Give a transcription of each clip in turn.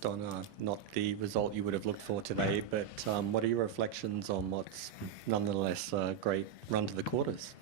Donna, not the result you would have looked for today, but what are your reflections on what's nonetheless a great run to the quarters?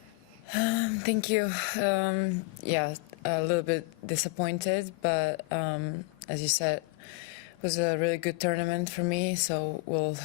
Thank you. Yeah, a little bit disappointed, but as you said, it was a really good tournament for me. So we'll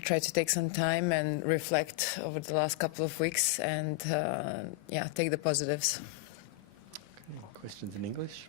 try to take some time and reflect over the last couple of weeks, and yeah, take the positives. Okay, questions in English?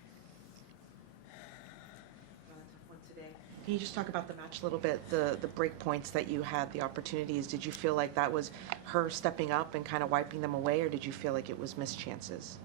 Can you just talk about the match a little bit, the break points that you had, the opportunities? Did you feel like that was her stepping up and kind of wiping them away, or did you feel like it was missed chances?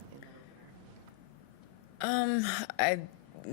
I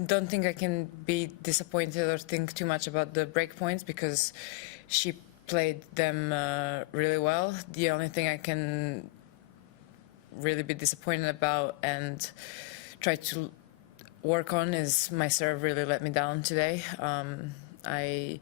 don't think I can be disappointed or think too much about the break points because she played them really well. The only thing I can really be disappointed about and try to work on is my serve really let me down today. I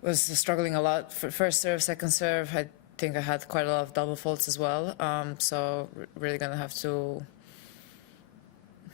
was struggling a lot for first serve, second serve. I think I had quite a lot of double faults as well. So really gonna have to,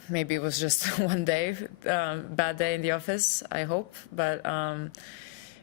maybe it was just one day, bad day in the office, I hope. But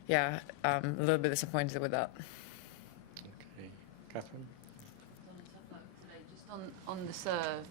yeah, I'm a little bit disappointed with that. Okay, Catherine? Just on the serve,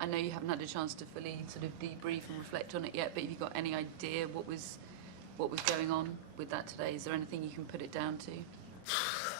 I know you haven't had a chance to fully sort of debrief and reflect on it yet, but have you got any idea what was going on with that today? Is there anything you can put it down to?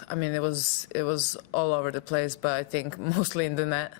I mean, it was all over the place, but I think mostly in the net.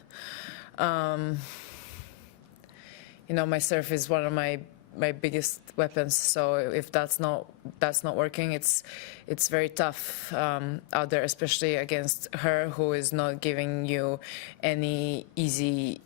You know, my serve is one of my biggest weapons. So if that's not working, it's very tough out there, especially against her, who is not giving you any easy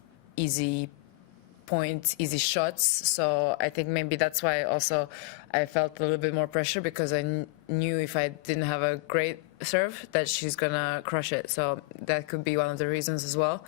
points, easy shots. So I think maybe that's why also I felt a little bit more pressure, because I knew if I didn't have a great serve that she's gonna crush it. So that could be one of the reasons as well.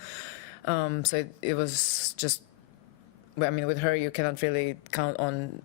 So it was just, I mean, with her, you cannot really count on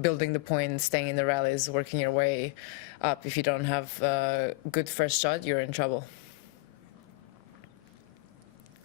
building the point, staying in the rallies, working your way up. If you don't have a good first shot, you're in trouble.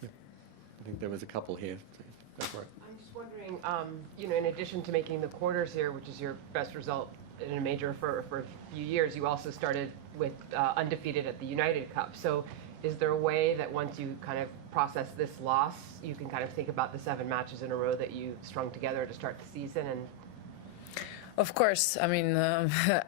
Yeah. I think there was a couple here. Go for it. I'm just wondering, you know, in addition to making the quarters here, which is your best result in a major for a few years, you also started with undefeated at the United Cup. So is there a way that once you kind of process this loss, you can kind of think about the 7 matches in a row that you strung together to start the season? And of course, I mean,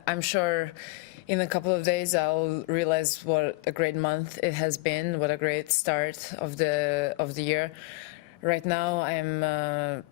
I'm sure in a couple of days I'll realize what a great month it has been, what a great start of the year. Right now I'm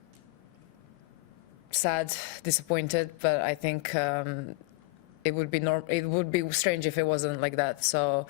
sad, disappointed, but I think it would be strange if it wasn't like that. So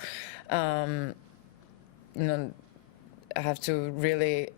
you know, I have to really,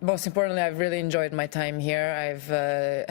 most importantly, I've really enjoyed my time here. I've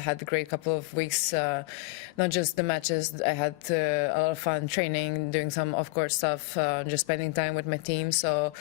had a great couple of weeks, not just the matches. I had a lot of fun training, doing some off-court stuff, just spending time with my team. So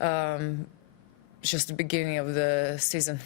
it's just the beginning of the season.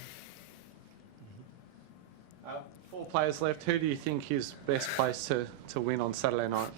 4 players left. Who do you think is best placed to win on Saturday night?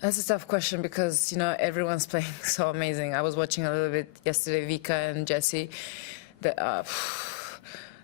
That's a tough question because, you know, everyone's playing so amazing. I was watching a little bit yesterday, Vika and Jessie.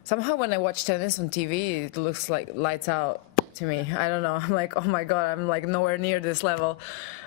Somehow when I watch tennis on TV, it looks like lights out to me. I don't know. I'm like, oh my God, I'm like nowhere near this level.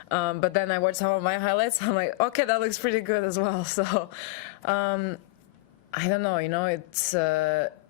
But then I watch some of my highlights. I'm like, okay, that looks pretty good as well. So I don't know. You know,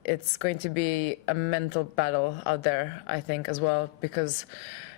it's going to be a mental battle out there, I think, as well, because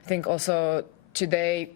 I think also today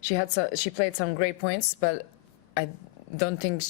she played some great points, but I don't think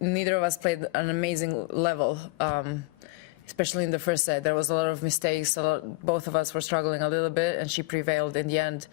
neither of us played an amazing level, especially in the first set. There was a lot of mistakes. Both of us were struggling a little bit, and she prevailed in the end.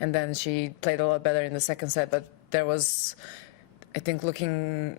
And then she played a lot better in the second set. But there was, I think, looking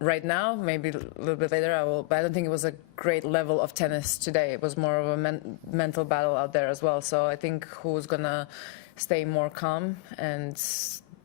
right now, maybe a little bit later, but I don't think it was a great level of tennis today. It was more of a mental battle out there as well. So I think who's going to stay more calm and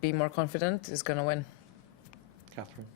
be more confident is going to win. Catherine?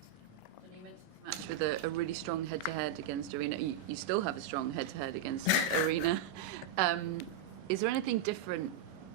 You went into the match with a really strong head-to-head against Aryna. You still have a strong head-to-head against Aryna. Is there anything different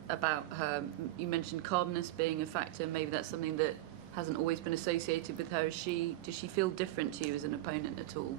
about her. You mentioned calmness being a factor. Maybe that's something that hasn't always been associated with her. Does she feel different to you as an opponent at all?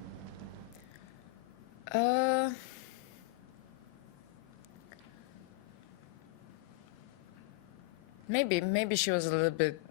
Maybe she was a little bit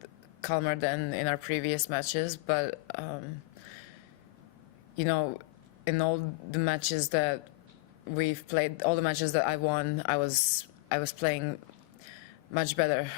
calmer than in our previous matches, but you know, in all the matches that we've played, all the matches that I won, I was playing much better.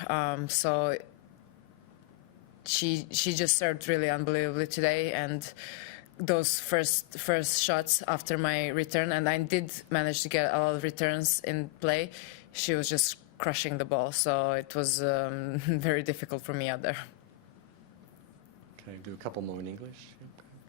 So she just served really unbelievably today, and those first shots after my return, and I did manage to get a lot of returns in play. She was just crushing the ball, so it was very difficult for me out there. Okay, do a couple more in English.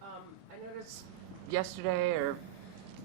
I noticed yesterday or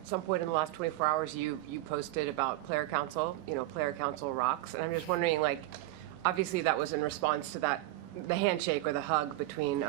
some point in the last 24 hours you posted about Player Council, Player Council rocks. And I'm just wondering, like, obviously that was in response to the handshake or the hug between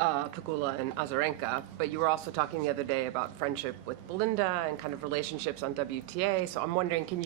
Pegula and Azarenka, but you were also talking the other day about friendship with Belinda and kind of relationships on WTA. So I'm wondering, can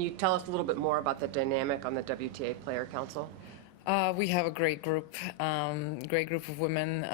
you tell us a little bit more about the dynamic on the WTA Player Council? We have a great group of women.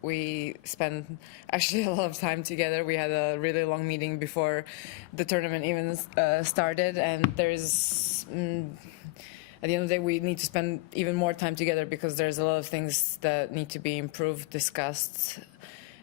We spend actually a lot of time together. We had a really long meeting before the tournament even started, and there's at the end of the day, we need to spend even more time together because there's a lot of things that need to be improved, discussed,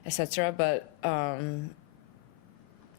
etc. But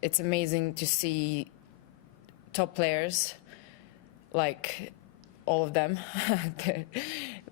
it's amazing to see top players, like all of them.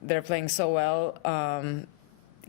They're playing so well,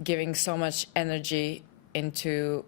giving so much energy into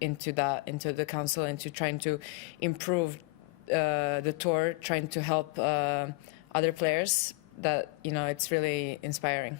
the council, into trying to improve the tour, trying to help other players. That it's really inspiring.